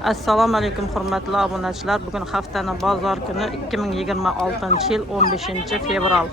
Assalomu alaykum hurmatli obunachilar. Bugun haftaning bozor kuni 2026-yil 15-fevral.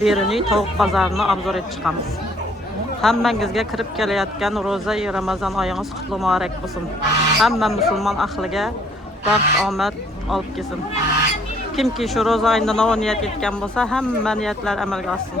Beruniy tovuq bozorini obzor etib chiqamiz. Hammangizga kirib kelayotgan ro'za-i Ramazon oyingiz qutlug' muborak bo'lsin. Hamma musulmon ahliga baxt, omad olib kelsin. Kimki shu ro'za oyida niyat etgan bo'lsa, hamma niyatlar amalga oshsin.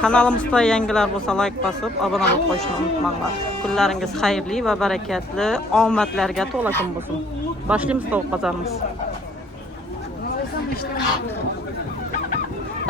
Kanalimizda yangilar bo'lsa like bosib, obuna bo'lib qo'yishni unutmanglar. Kunlaringiz xayrli va barakatli, omadlarga to'la kun bo'lsin. Boshlaymiz tovuq bozorimiz.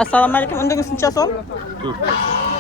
Assalomu alaykum. Undingiz necha so'm?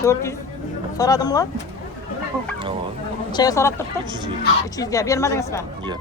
400. So'radimlar? Nechaga so'rab turibdi? 300 ga bermadingizmi? Yo'q.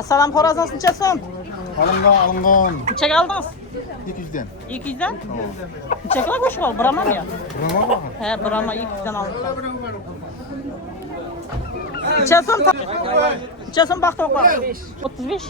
Assalom, xo'rozingiz necha so'm? Alıngan. Nechaga oldingiz? 200'den. 200'dan? Necha kilo go'sht bor? Biramami ya? Bravo. He, birama 200'dan oldim. Necha so'm? Necha so'm baxt tovuqlar? 35.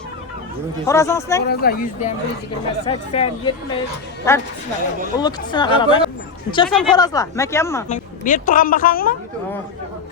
Xo'rozingiz ne? Xo'rozlar 100'den 120, 80, 70. Ulu kutusuna qarab. Necha so'm xo'rozlar? Makanmi? Berib turgan baxangmi?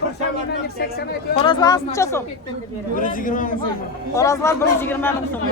Kursam yemen deb 80 aytıyor. Xo'rozlar necha so'm? 120 ming so'm. Xo'rozlar 120 ming so'm.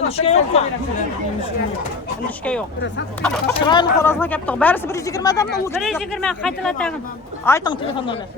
Indishka yo'qmi? Indishka yo'q. Chiroyli xo'rozlar kelibdi. Barisi 120 danmi? 120 qaytalatag'in. Ayting telefon nomer.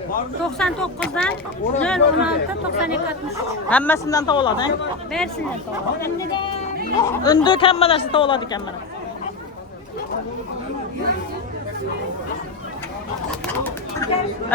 99'dan 016 92 60. Hammasidan tavladi, he? Bersinlar. Unda hamma narsa tavladi ekan mana.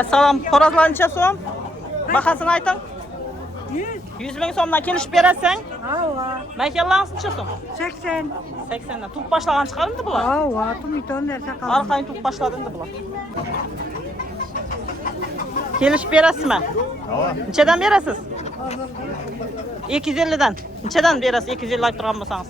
Assalom, xo'rozlar necha so'm? Bahasini ayting. 100 ming so'mdan kelishib berasan? Ava. Makallarimiz necha so'm? 80. 80 dan. Tub boshlagan chiqarimdi bular? Ava, tumiton narsa qoldi. Orqaning tub boshladi endi bular. Kelishib berasizmi? Nechadan berasiz? 250 dan. Nechadan berasiz? 250 aytib turgan bo'lsangiz.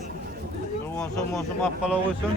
10 so'm appala qo'ysin.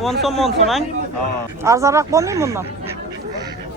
10 so'm, ha? Ha. Arzonroq bo'lmaymi bundan?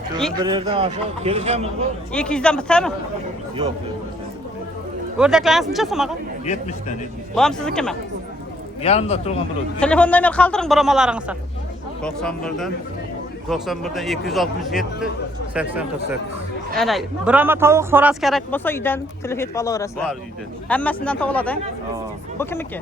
Shu bir yerdan aşağı kelishamiz bu? 200 dan bitami? Yo'q. O'rdaklaringiz necha so'm aka? 70 dan 70. Bom siznikimi? Yanımda turgan bir o'zi. Telefon nomer qoldiring biromalaringizni. 91'dan 267 80 48. Ana, biroma tovuq xo'roz kerak bo'lsa, uydan telefon etib olaverasizlar. Var uyda. Hammasidan topiladi. Ha. Bu kimniki?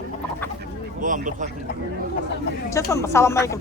Bu ham bir xat. Necha so'm? Assalomu alaykum.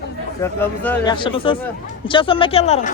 Yaxshimisiz? Necha so'm makanlaringiz?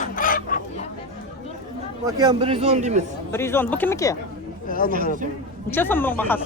Bakın 110 deyimiz. 110. Bu kimniki? Almahan. Necha so'm bunun bahası?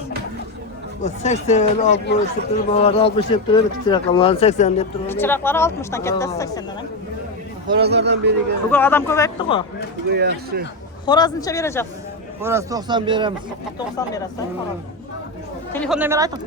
80, 60, 70, bavarda 60 deyip duruyor. Küçük rakamlar 80 deyip duruyor. Chiroqlari 60dan kattasi 80dan. Ha? Horazlardan biri gel. Bugun odam ko'payibdi-ku. Bu yaxshi. Xo'roz necha berasiz? Horaz 90 beremiz. 90 berasiz. Telefon nomer ayting.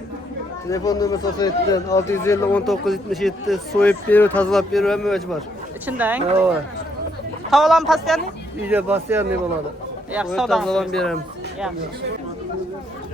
Telefon numara 97'den 650 19 77 soyup veriyor, tazalap veriyor hem ölçü var. İçinden. Evet. Tavlan pastanı? İyice basayan ne bana da. Yaxshi Soyup tazalan veremiz. Yaxshi.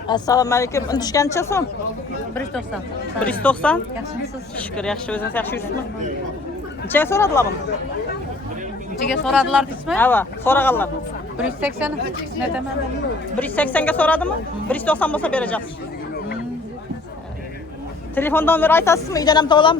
Assalomu alaykum. Undishgan necha so'm? 190. 190. Yaxshimisiz? Shukr, yaxshi. O'zingiz yaxshi yursizmi? Nechaga so'radilar buni? Nechaga so'radilar deysizmi? Ha, so'raganlar. 180. Ne demek? 180 ga so'radimi? 190 bo'lsa berasiz. Telefondan ver aytasizmi? Uydan ham to'lalam.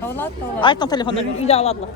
Tavlat. Ayting telefonda uydan oladilar.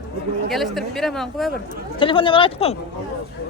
Geliştirip beraman qo'ya bir. Telefon nomer aytib qo'ying.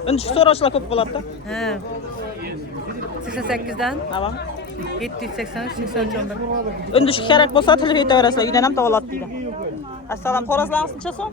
Endi shu so'rovchilar ko'p bo'ladi-da. He. 88'dan Ha. 783 83 11. Endi shu kerak bo'lsa telefon etaverasizlar. Uydan ham to'ladi deydi. Assalom, xo'rozlaringiz necha so'm?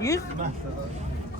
100.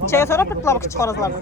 Nechaga so'rab turibdilar bu kichik xo'rozlarni?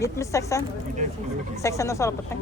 70 80. 80 dan so'rab turibdi.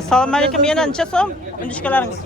Assalomu alaykum. Yana necha so'm? Undishkalaringiz?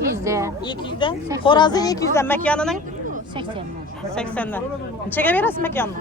200'den. 200 dan. Xo'rozi 200 dan, makanining 80'den. 80 dan. Nechaga berasiz makanni?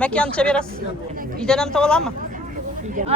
Makanni necha berasiz? Uydan ham to'lalammi?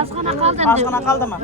Azgina qoldi. Ozgina qoldimi?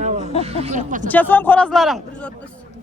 Necha so'm xo'rozlaring?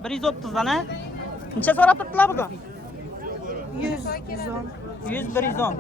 130 dan, ha? Necha so'rab turibdilar bugun? 100 110.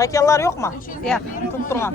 Makallar yo'qmi? Yo'q. Turib turgan.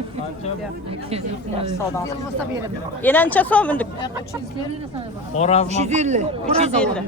Savdo. Yana necha so'm undik? 250. 350.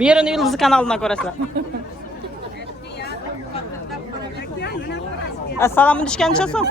Beruniy Yıldız kanalından ko'rasizlar. Assalomu düşken necha so'm?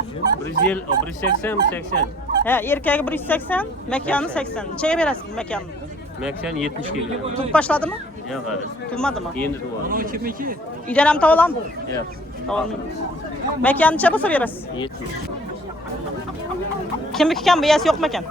180 80. Ha, erkagi 180, makoni 80. Nechaga berasiz makonni? Mekşen 70 geliyor. Tut başladı mı? Yok abi. Tutmadı mı? Yeni duvar. Uydan hem tavalam mı? Yok. Tavalmayım. Mekanı neçe bolsa beresiz? 70. Kimlik ekan, bu yasi yo'qmi ekan?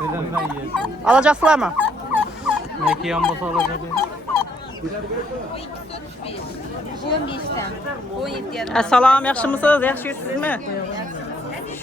Alacaksızlarmı? Mekan bolsa olacak. 15'ten. 17'den. Assalomu, yaxshimisiz? Yaxshi yursizmi?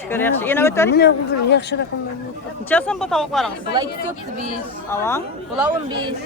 Shukr, yaxshi. Yana o'taylik. Yaxshi raqamlar. Necha so'm bu tovuqlaringiz? Bular 235. Ava. Bular 15.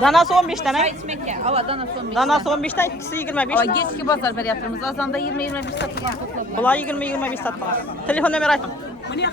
Danasi 15 dan, Çay içmek ya. Hava danası 15. Danasi 15 dan, ikkisi 25 Ava dan. geçki bazar beryatımız. Azanda 20-21 satılgan topladı. Bular 20-25 satdingiz. Telefon nomeri ayting.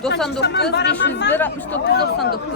99 501 69 99.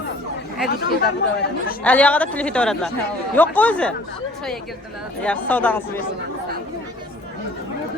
Edişkede bu da var. Aliyag'da telefon o'radilar. Yo'q o'zi. Çaya girdiler. Yaxshi savdangiz bersin.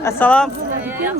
Assalom.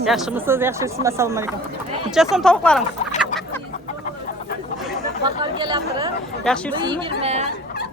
Yaxshimisiz? Yaxshisizmi? Assalomu alaykum. Necha so'm tovuqlaringiz? Bakar gel ahırı. Yaxshi yursizmi? 20.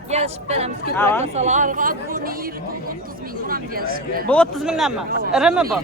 Gelişip beremiz. Ava. Köpek kasalar. Akbunu 20-30 bin gram gelişip beremiz. Bu 30 mingdanmi? Irimi bu?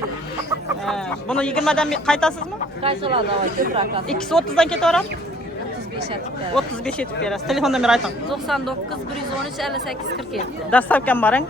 Buni 20 dan qaytasizmi? Kaysalar da var. Köpek kasalar. İkisi 30 dan ketaveradi. 35 etip beremiz. 35 etib berasiz. Telefon nomeri ayting. 99 113 58 47. Dastavkam boring.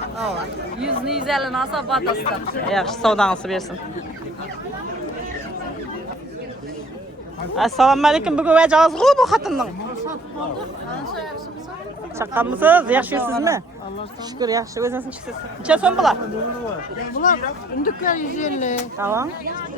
100 ni 150 nasa badasta. Yaxshi, savdangizni bersin. Assalomu alaykum. Bugun vajoz-ku bu xotinning. Chaqqanmisiz? Yaxshi yursizmi? Shukr, yaxshi. O'zingiz nechasiz? Necha so'm bular? Bular unduklar 150, Tamam.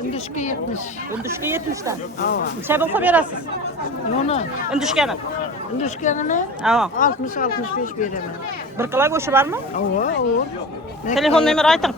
undushka 70. Undushga 70 dan. Necha bo'lsa berasiz? Buni Undushgani. undushganimi Tamam. 60-65 beraman. Bir kilo go'shi bormi? Ava, o'r. Telefon nomeri ayting.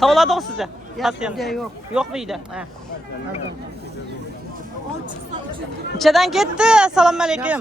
Tavladi-ku sizda. Pasiyent. Yo'q, yo'q. Yo'q uyda. Nechadan ketdi? Assalomu alaykum.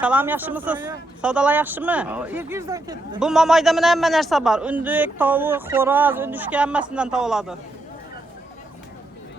Salom, yaxshimisiz? Savdolar yaxshimi? 200 dan ketdi. Bu momayda mana hamma narsa bor. Unduk, tovuq, xo'roz, undushka hammasidan tovoladi.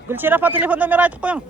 Gulchehra opa telefon nomeri aytib qo'ying.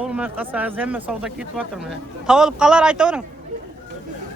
Olmay qolsangiz hamma savdo ketyaptimi? Tovolib qolar aytavering.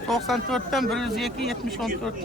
94 dan 102 70 14.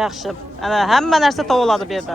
Yaxshi. Ana hamma narsa tovoladi bu yerda.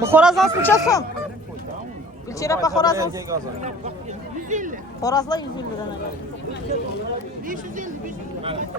Bu xo'rozni necha so'm? Gulchehra opa xo'rozni 150. Xo'rozlar 150 dan. 550.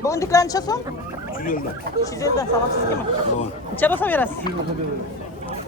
Bu unduklar necha so'm? 350 dan. 350 dan salomsizmi? Necha bo'lsa berasiz?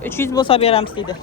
300 bo'lsa beramiz deydi.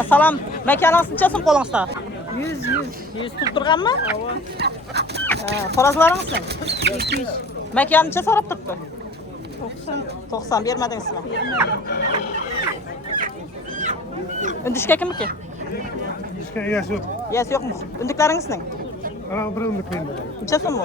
Assalom, makaningiz necha so'm qo'lingizda? 100. 100 tutib turganmi? Xo'rozlaringizmi? 200. Makani necha so'rab turibdi? 90 bermadingizmi? Undushka kimniki? Ishga egasi yo'q. Yasi yo'qmi? Unduklaringizning? Ana bir unduk menda. Necha so'm bu?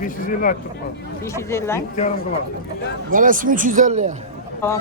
550 aytib turibman. 550 lang. Yarim qiladi. Balasi 350. Tamam.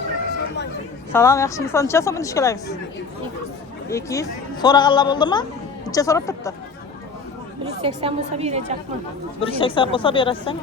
Salom, yaxshimisiz? Necha so'm undushkalaringiz? 200. So'raganlar bo'ldimi? Necha so'rab turibdi? 180 bo'lsa beracakman. 180 bo'lsa berasizmi?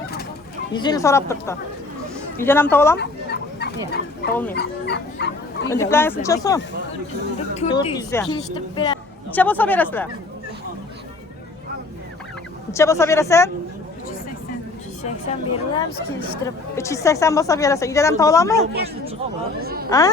150 so'rab turibdi. Uydan ham tovolammi? Yo'q. Tovolmayman. Unduklaringiz necha so'm? 400 dan. Kelishtirib beraman. Necha bo'lsa berasizlar? Necha bo'lsa berasan? 180 berilamiz kelishtirib. 380 bo'lsa berasan. Uydan ham tovolammi? Ha?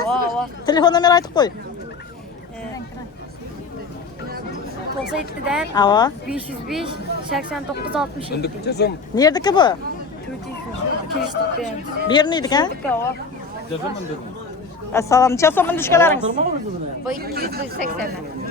Telefon nomeri aytib qo'y. 97 dan Ava. 505 89 67. Nerdiki bu? Kelishtirib beramiz. Bu yerniydiki, ha? Hava. Assalom, necha so'm undushkalaringiz? Bu 280 dan.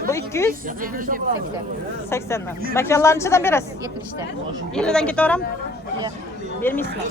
Bu 280 dan. Makanlarni nechadan berasiz? 70 dan. 50 dan ketaveram? Yo'q. Bermaysizmi?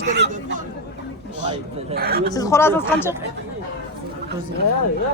Siz xo'rozingiz qancha?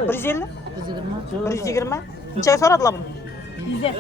150? 120. Nechaga so'radilar buni? 100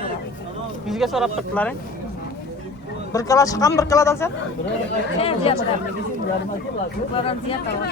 100 ga so'rab turibdilar. Bir kala chiqqan, bir kaladan ziyod?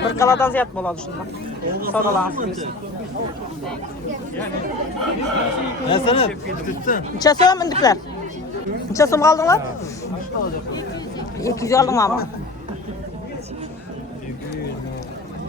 Bir kaladan ziyod bo'ladi shunda. Savdolarimiz. Nasıl? Tutsun. Necha so'm unduklar? Necha so'm oldinglar? 200 oldinglarmi?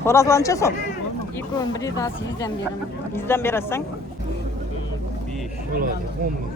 Xo'rozlar necha so'm? Ikon bir dasi 100 dan beraman. 100 dan berasan. 5 bo'ladi, 10 ming.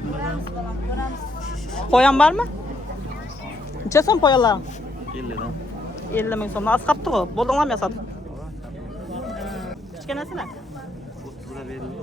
Qo'yan bormi? Necha so'm qo'yanlaring? 50 dan. 50 ming so'm. Az qapti-ku. Bo'ldinglarmi yasatib? Kichkinasilar? 30 ga berildi.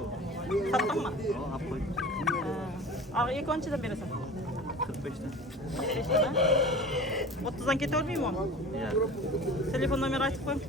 Satdingmi? Olib qo'y. Ag, ikonchidan berasan. 45'ten. 30'dan ketavermeymi onu? Telefon nomeri aytib qo'ying.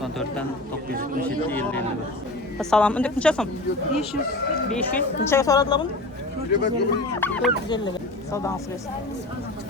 94'ten 977 50 51. Salam, undek necha so'm? 500. 500. Nechaga so'radilar buni? 450 ga. Savdangiz bersin.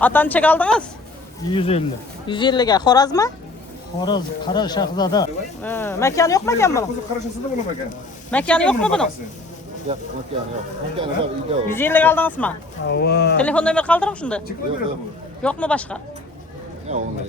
Ata nechaga aldingiz? 150. 150 ga. Xorazmi? Xoraz, Qara Shahzoda. Makoni yo'qmi ekan buni? Makoni yo'qmi buni? Yok, makyan yok. Makyan var, iyi de o. 150 ga aldingizmi? Ava. Telefon nomeri qoldiring shunda. Yok, yok. Yo'qmi boshqa? Ya olmadı.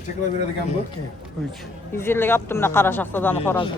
150 ga olibdi mana Qara Shahzodani Xorazmi.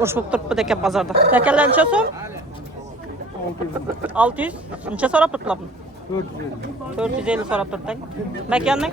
Urush bo'lib turibdi ekan bozorda. Takallar necha so'm? 600. Necha so'rab turibdilar buni? 450 so'rab turibdi. Makonning?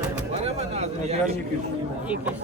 200.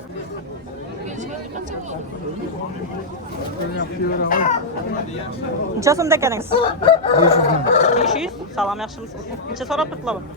Necha so'mda ekaningiz? 500. Salom, yaxshimisiz? Necha so'rab turibdilar buni?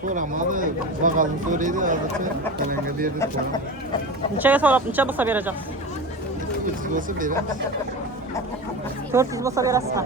So'ramadı. Bakalım söyledi. Azıcık kalanga verdi. Nechaga so'rab, necha bo'lsa berajaqsiz? Üç olsa veririz. 400 bo'lsa berasizmi?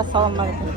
Assalomu alaykum.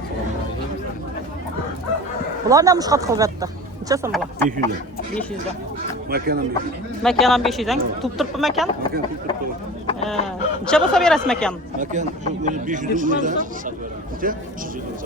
Bular nima mushqat qilyapti? Necha so'm bular? 500. 500 ga. Makanam 500. Makan ham 500 dan. Tub turibmi makan? Makan tuttu. Necha bo'lsa berasiz makan? Makan şu 500 o'zida. Necha?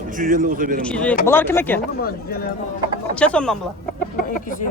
350 olsa beraman. 250. Bular kim ekan? Necha so'mdan bular? 250.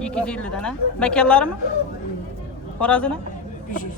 250 dan, ha? Makanlarimi? Xorazini? 500.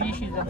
500 dan.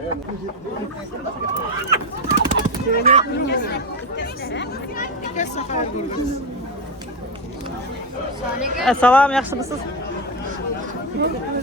Assalom, yaxshimisiz?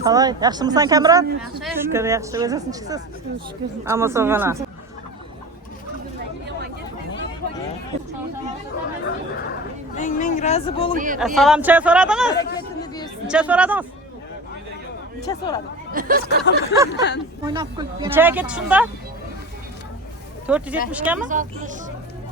Qalay, yaxshimisan Kamron? Shukr, yaxshi. O'zingiz tinchsiz? Şükür. Ammo so'g'ana. Ming razı bo'ling. Assalom, necha so'radingiz? Necha so'radingiz? Necha so'radingiz? Oynab kulib Nechaga ketdi shunda? 470 gami?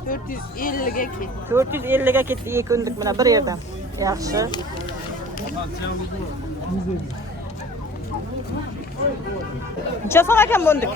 450 ga ketdi. 450 ga ketdi 2 kunlik mana bir yerdan. Yaxshi. Necha so'm ekan bundik?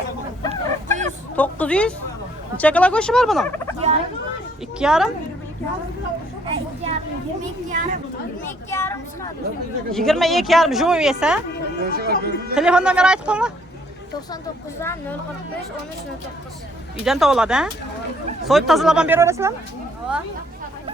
900. Necha kilo go'shti bor buning? 2,5. 22,5 jo'v esa. Telefon nomeri aytib qo'ying. 99'dan 045 1309. Uydan topiladi, ha? So'yib tozalab ham beraverasizlarmi?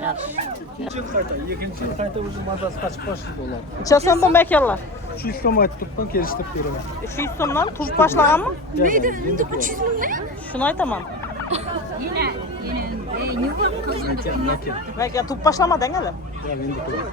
Yaxshi. İkinci yıl kayta uzun mazası kaçıp başladı onlar. Necha so'm bu makonlar? 300 so'm aytibman kelishtirib beraman. 300 so'mdan tuz boshlaganmi? Neydi? 300 ming ne? Shuni aytaman. Yine ne var kazanacak? Makan tuz boshlamading hali. Ya endi ko'ring.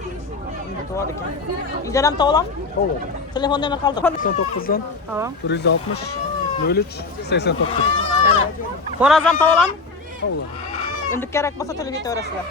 To'g'ri ekan. Uydan ham to'g'rilam? To'g'ri. Telefon nomeri qoldi. 89'dan Tamam. 460 03 89. Evet. Xorazm to'g'rilam? To'g'ri. Endi kerak bo'lsa telefon etaverasizlar.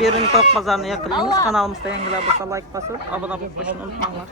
Berun to'q bozorni yakunlaymiz. Kanalimizda yangilar bo'lsa like bosib, obuna bo'lib qo'yishni unutmanglar.